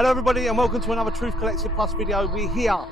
Hello everybody and welcome to another Truth Collective Plus video. We're here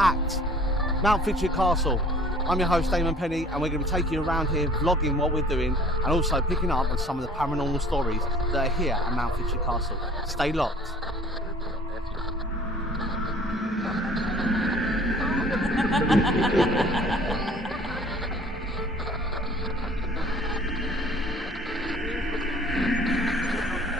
at Mount Fitchet Castle. I'm your host Damon Penny and we're going to be taking you around here vlogging what we're doing and also picking up on some of the paranormal stories that are here at Mount Fitchet Castle. Stay locked.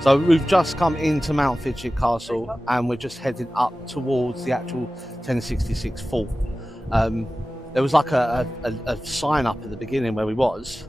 So we've just come into Mount Fitchet Castle and we're just heading up towards the actual 1066 fort. There was like a sign up at the beginning where we was,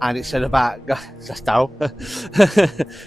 and it said about that's Daryl.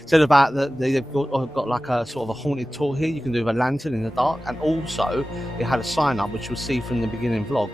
Said about that they've got like a sort of a haunted tour here. You can do with a lantern in the dark, and also it had a sign up which you'll see from the beginning vlog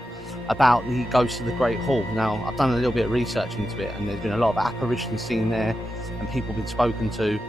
about the ghost of the Great Hall. Now I've done a little bit of research into it, and there's been a lot of apparitions seen there, and people been spoken to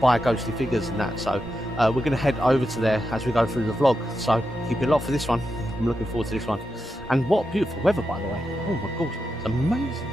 by ghostly figures and that. So we're going to head over to there as we go through the vlog. So keep it locked for this one. I'm looking forward to this one. And what beautiful weather, by the way. Oh my god, it's amazing.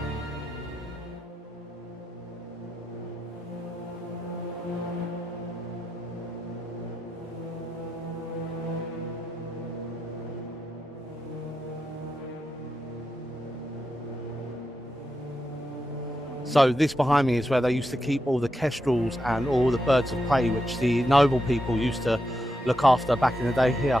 So this behind me is where they used to keep all the kestrels and all the birds of prey which the noble people used to look after back in the day here.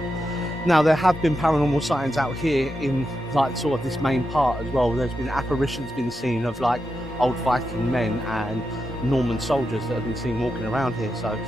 Now there have been paranormal sightings out here in like sort of this main part as well. There's been apparitions been seen of like old Viking men and Norman soldiers that have been seen walking around here. So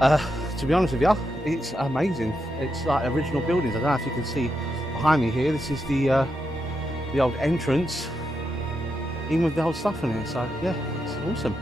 to be honest with you, it's amazing. It's like original buildings. I don't know if you can see behind me here. This is the old entrance, even with the whole stuff in it. So yeah, it's awesome.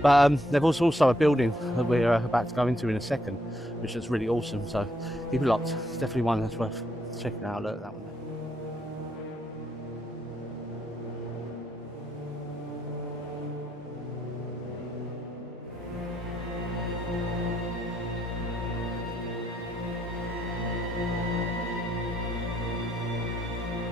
But there was also a building that we're about to go into in a second, which is really awesome. So keep it locked. It's definitely one that's worth checking out. Look at that one.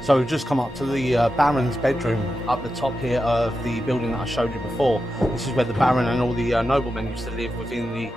So we've just come up to the Baron's bedroom up the top here of the building that I showed you before. This is where the Baron and all the noblemen used to live within the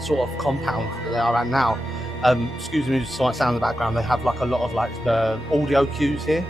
sort of compound that they are at now. Excuse me, just so sound in the background. They have like a lot of like the audio cues here,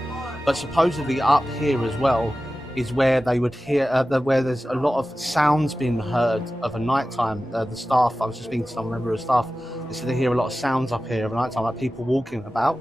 but supposedly up here as well is where they would hear where there's a lot of sounds being heard of a nighttime. The staff, I was just speaking to some member of staff, they said they hear a lot of sounds up here of a nighttime, like people walking about,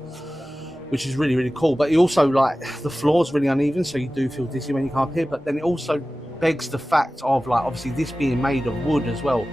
which is really really cool. But it also, like, the floor's really uneven, so you do feel dizzy when you come up here. But then it also begs the fact of, like, obviously this being made of wood as well,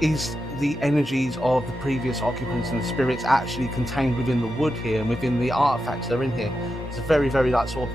is the energies of the previous occupants and the spirits actually contained within the wood here and within the artifacts that are in here? It's a very very like sort of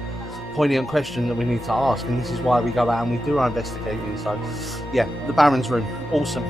poignant question that we need to ask, and this is why we go out and we do our investigating. So yeah, the Baron's room, awesome.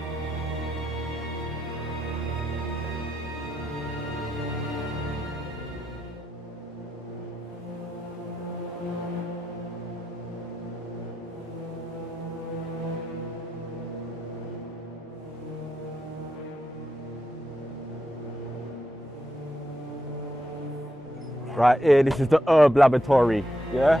Right here, this is the herb laboratory, yeah?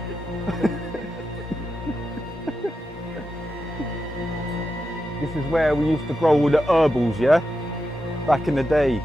This is where we used to grow all the herbals, yeah? Back in the day.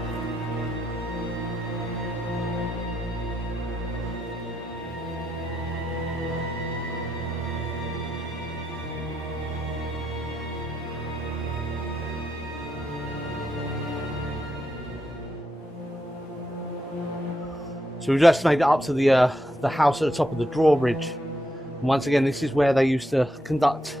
So we just made it up to the house at the top of the drawbridge. And once again, this is where they used to conduct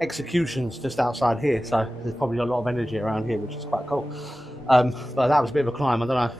executions, just outside here. So there's probably a lot of energy around here, which is quite cool. But that was a bit of a climb. I don't know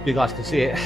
if you guys can see it.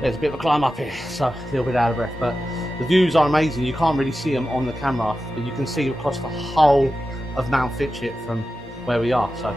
There's a bit of a climb up here, so a little bit out of breath. But the views are amazing. You can't really see them on the camera, but you can see across the whole of Mount Fitchet from where we are. So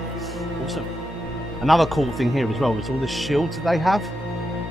awesome. Another cool thing here as well is all the shields that they have,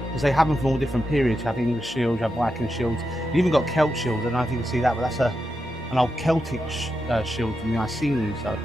because they have them from all different periods. You have English shields, you have Viking shields, you even got Celt shields. I don't know if you can see that, but that's an old Celtic shield from the Iceni. So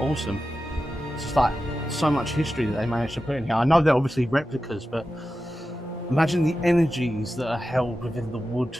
awesome. It's just like so much history that they managed to put in here. I know they're obviously replicas, but imagine the energies that are held within the wood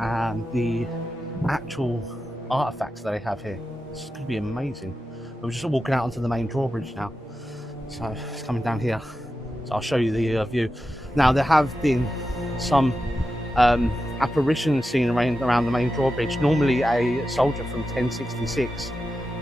and the actual artifacts that they have here. It's going to be amazing. We're just walking out onto the main drawbridge now, so it's coming down here. So I'll show you the view. Now, there have been some apparitions seen around the main drawbridge. Normally a soldier from 1066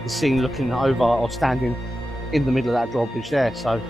is seen looking over or standing in the middle of that drawbridge there. So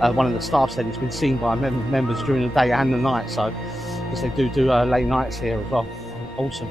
one of the staff said it's been seen by members during the day and the night. So because they do late nights here as well. Awesome.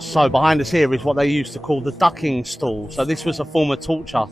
So behind us here is what they used to call the ducking stool. So this was a form of torture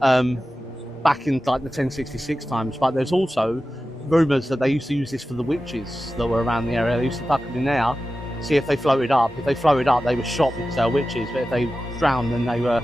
back in like the 1066 times. But there's also rumours that they used to use this for the witches that were around the area. They used to duck them in there, see if they floated up. If they floated up, they were shot because they were witches. But if they drowned, then they were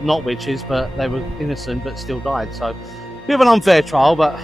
not witches, but they were innocent but still died. So a bit of an unfair trial, but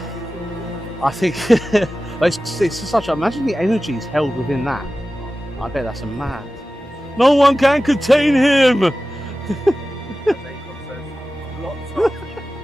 I think it's such a, imagine the energies held within that. I bet that's a mad. No one can contain him.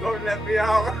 Don't let me out.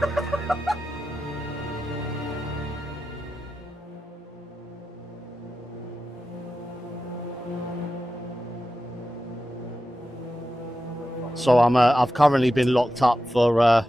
So I've currently been locked up for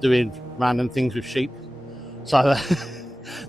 doing random things with sheep. So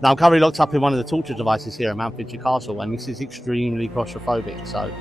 now I'm currently locked up in one of the torture devices here at Mount Fitchet Castle, and this is extremely claustrophobic. So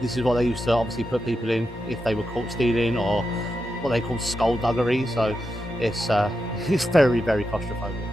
this is what they used to obviously put people in if they were caught stealing, or what they call skullduggery. So it's it's very very claustrophobic.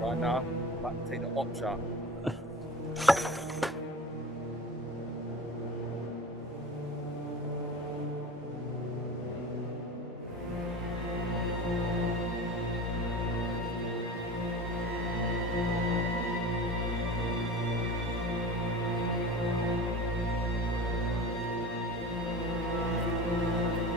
Right now, I'm about to take the op shot.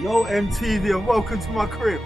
Yo, MTV, and welcome to my crib.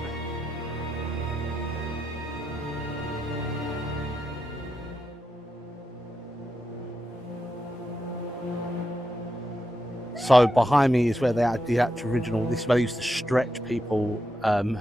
So behind me is where they had the actual original. This is where they used to stretch people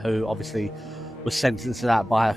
who obviously were sentenced to that by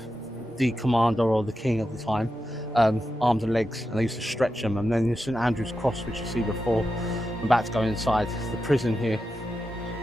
the commander or the king at the time, arms and legs, and they used to stretch them. And then St Andrew's Cross, which you see before. I'm about to go inside the prison here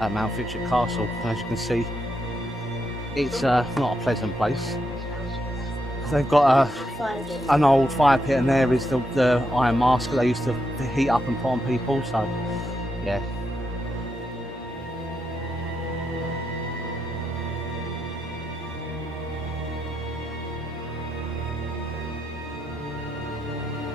at Mount Fitchet Castle. As you can see, it's not a pleasant place. They've got an old fire pit, and there is the iron mask they used to heat up and put on people. So, yeah.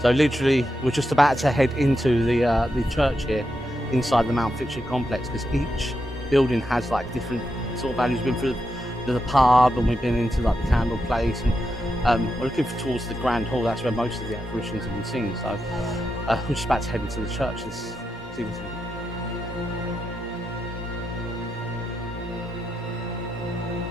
So literally, we're just about to head into the church here, inside the Mount Fitchet complex, because each building has like different sort of values. We've been through the pub, and we've been into like the candle place, and we're looking towards the grand hall. That's where most of the apparitions have been seen. So we're just about to head into the church. Let's see what's here.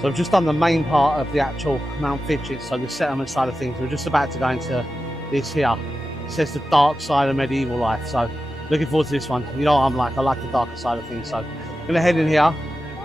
So I've just done the main part of the actual Mount Fitchet, so the settlement side of things. We're just about to go into this here. It says the dark side of medieval life. So looking forward to this one. You know what I'm like, I like the darker side of things. So I'm gonna head in here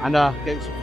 and get some food.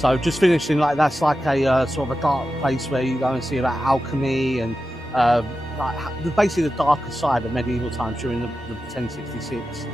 So just finishing, like, that's like a sort of a dark place where you go and see about alchemy and like basically the darker side of medieval times during the 1066.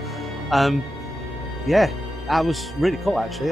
Yeah, that was really cool actually.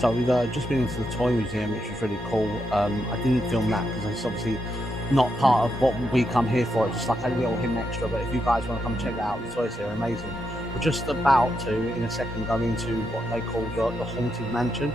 So we've just been into the toy museum, which was really cool. I didn't film that because it's obviously not part of what we come here for. It's just like a little hidden extra. But if you guys want to come check that out, the toys here are amazing. We're just about to, in a second, go into what they call the haunted mansion.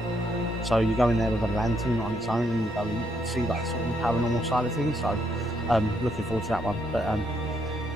So you go in there with a lantern on its own and you go and see like sort of the paranormal side of things. So looking forward to that one. But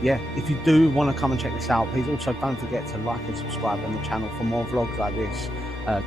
yeah, if you do want to come and check this out, please also don't forget to like and subscribe on the channel for more vlogs like this,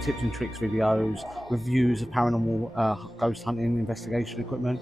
tips and tricks videos, reviews of paranormal ghost hunting investigation equipment.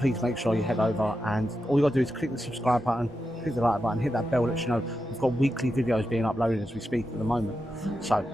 Please make sure you head over, and all you got to do is click the subscribe button, click the like button, hit that bell, let you know we've got weekly videos being uploaded as we speak at the moment. So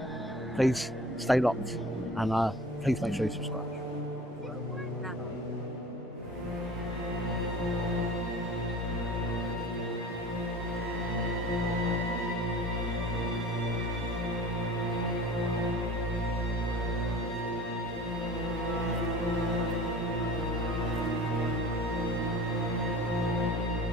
please stay locked, and please make sure you subscribe.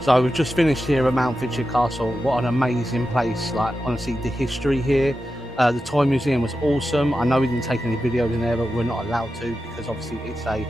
So we've just finished here at Mount Fitchet Castle. What an amazing place. Like, honestly, the history here. The toy museum was awesome. I know we didn't take any videos in there, but we're not allowed to because obviously it's a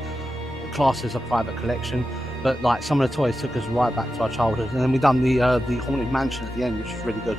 class as a private collection. But like, some of the toys took us right back to our childhood. And then we done the haunted mansion at the end, which was really good.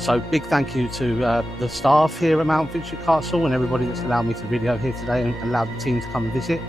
So big thank you to the staff here at Mount Fitchet Castle and everybody that's allowed me to video here today and allowed the team to come and visit.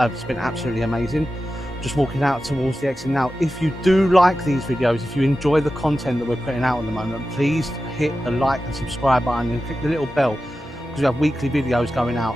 It's been absolutely amazing. Just walking out towards the exit now. If you do like these videos, if you enjoy the content that we're putting out at the moment, please hit the like and subscribe button and click the little bell, because we have weekly videos going out.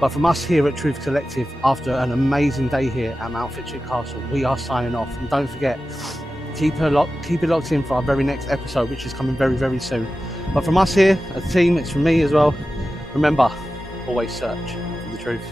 But from us here at Truth Collective, after an amazing day here at Mount Fitchet Castle, we are signing off. And don't forget, keep it locked in for our very next episode, which is coming very, very soon. But from us here, a team, it's from me as well. Remember, always search for the truth.